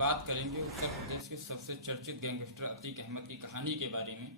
बात करेंगे उत्तर प्रदेश के सबसे चर्चित गैंगस्टर अतीक अहमद की कहानी के बारे में।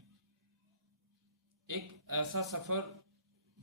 एक ऐसा सफर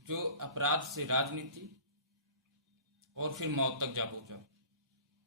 जो अपराध से राजनीति और फिर मौत तक जा पहुंचा।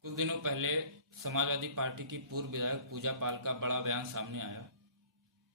कुछ दिनों पहले समाजवादी पार्टी की पूर्व विधायक पूजा पाल का बड़ा बयान सामने आया।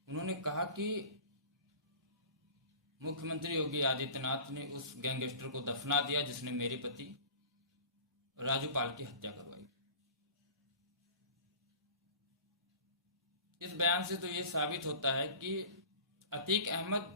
उन्होंने कहा कि मुख्यमंत्री योगी आदित्यनाथ ने उस गैंगस्टर को दफना दिया जिसने मेरे पति राजू पाल की हत्या करवाई। इस बयान से तो ये साबित होता है कि अतीक अहमद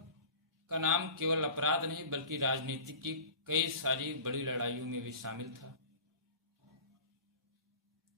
का नाम केवल अपराध नहीं बल्कि राजनीति की कई सारी बड़ी लड़ाइयों में भी शामिल था।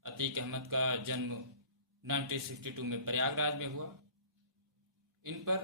अतीक अहमद का जन्म 1962 में प्रयागराज में हुआ। इन पर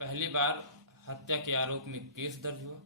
पहली बार हत्या के आरोप में केस दर्ज हुआ।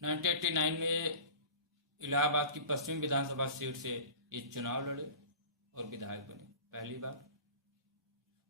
1989 में इलाहाबाद की पश्चिम विधानसभा सीट से ये चुनाव लड़े और विधायक बने पहली बार।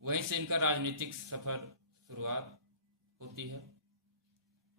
वहीं से इनका राजनीतिक सफर शुरुआत होती है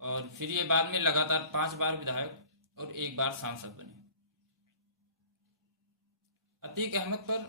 और फिर ये बाद में लगातार 5 बार विधायक और 1 बार सांसद बने। अतीक अहमद पर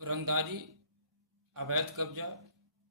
रंगदारी, अवैध कब्जा,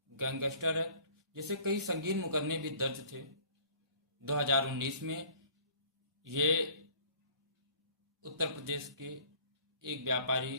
गैंगस्टर एक्ट जैसे कई संगीन मुकदमे भी दर्ज थे। 2019 में ये उत्तर प्रदेश के एक व्यापारी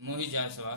मोहित जायसवाल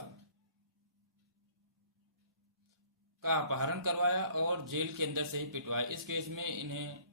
का अपहरण करवाया और जेल के अंदर से ही पिटवाया। इस केस में इन्हें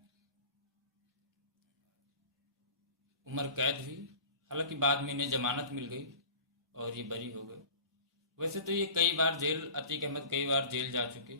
उम्र कैद हुई। हालांकि बाद में इन्हें जमानत मिल गई और ये बरी हो गए। वैसे तो ये अतीक अहमद कई बार जेल जा चुके,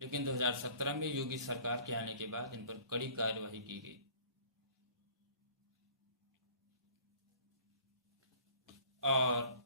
लेकिन 2017 में योगी सरकार के आने के बाद इन पर कड़ी कार्यवाही की गई और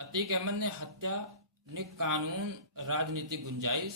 अतीक अहमद ने हत्या ने कानून, राजनीतिक गुंजाइश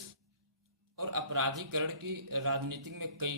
और अपराधीकरण की राजनीति में कई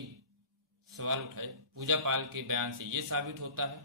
सवाल उठाए। पूजा पाल के बयान से ये साबित होता है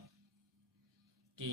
कि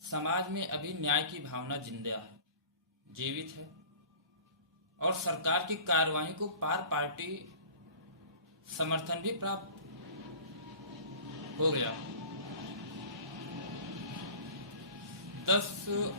समाज में अभी न्याय की भावना जिंदा है, जीवित है और सरकार की कार्रवाई को पार्टी समर्थन भी प्राप्त हो गया। 10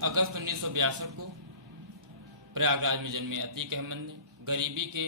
अगस्त 1962 को प्रयागराज में जन्मे अतीक अहमद ने गरीबी के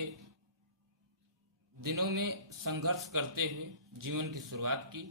दिनों में संघर्ष करते हुए जीवन की शुरुआत की।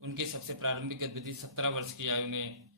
उनकी सबसे प्रारंभिक गतिविधि 17 वर्ष की आयु में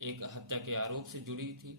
एक हत्या के आरोप से जुड़ी थी।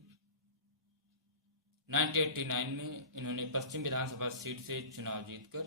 1989 में इन्होंने पश्चिम विधानसभा सीट से चुनाव जीतकर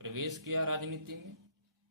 प्रवेश किया राजनीति में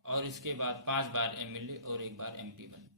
और इसके बाद 5 बार एमएलए और 1 बार एमपी बने।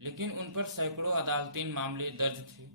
लेकिन उन पर सैकड़ों अदालती मामले दर्ज थे।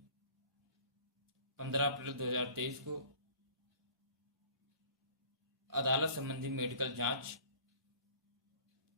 15 अप्रैल 2023 को अदालत संबंधी मेडिकल जांच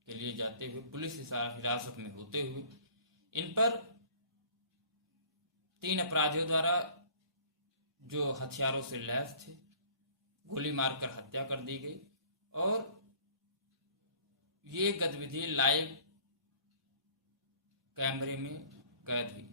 के लिए जाते हुए पुलिस हिरासत में होते हुए इन पर 3 अपराधियों द्वारा जो हथियारों से लैस थे गोली मारकर हत्या कर दी गई और ये गतिविधि लाइव कैमरे में कैद हुई।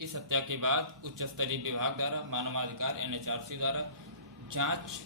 इस हत्या के बाद उच्च स्तरीय विभाग द्वारा मानवाधिकार एनएचआरसी द्वारा जांच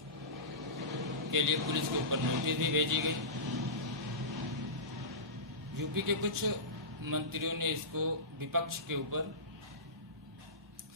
के लिए पुलिस के ऊपर नोटिस भी भेजी गई। यूपी के कुछ मंत्रियों ने इसको विपक्ष के ऊपर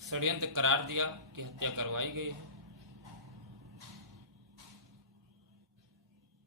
षड्यंत्र करार दिया कि हत्या करवाई गई है,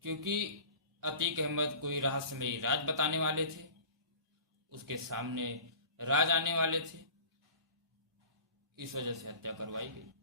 क्योंकि अतीक अहमद कोई रहस्यमयी राज बताने वाले थे, उसके सामने राज आने वाले थे, इस वजह से हत्या करवाई गई।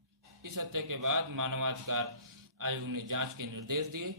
इस हत्या के बाद मानवाधिकार आयोग ने जांच के निर्देश दिए।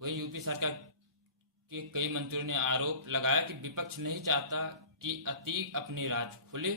वहीं यूपी सरकार के कई मंत्रियों ने आरोप लगाया कि विपक्ष नहीं चाहता कि अतीक अपनी राज खुले,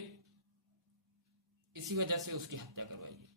इसी वजह से उसकी हत्या करवाई गई।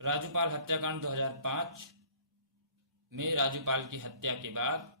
राजूपाल हत्याकांड 2005 में राजूपाल की हत्या के बाद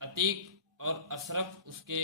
अतीक और अशरफ उसके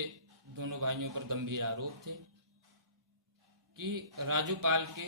दोनों भाइयों पर गंभीर आरोप थे कि राजूपाल के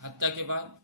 हत्या के बाद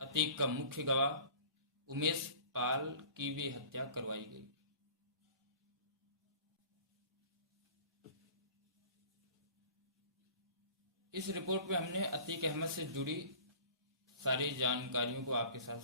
अतीक का मुख्य गवाह उमेश पाल की भी हत्या करवाई गई। इस रिपोर्ट में हमने अतीक अहमद से जुड़ी सारी जानकारियों को आपके साथ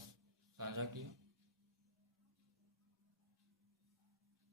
साझा किया।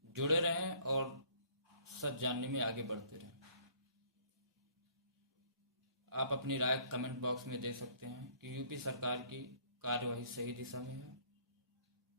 जुड़े रहें और सच जानने में आगे बढ़ते रहें। आप अपनी राय कमेंट बॉक्स में दे सकते हैं कि यूपी सरकार की कार्यवाही सही दिशा में है।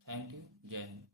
Thank you. जय हिंद।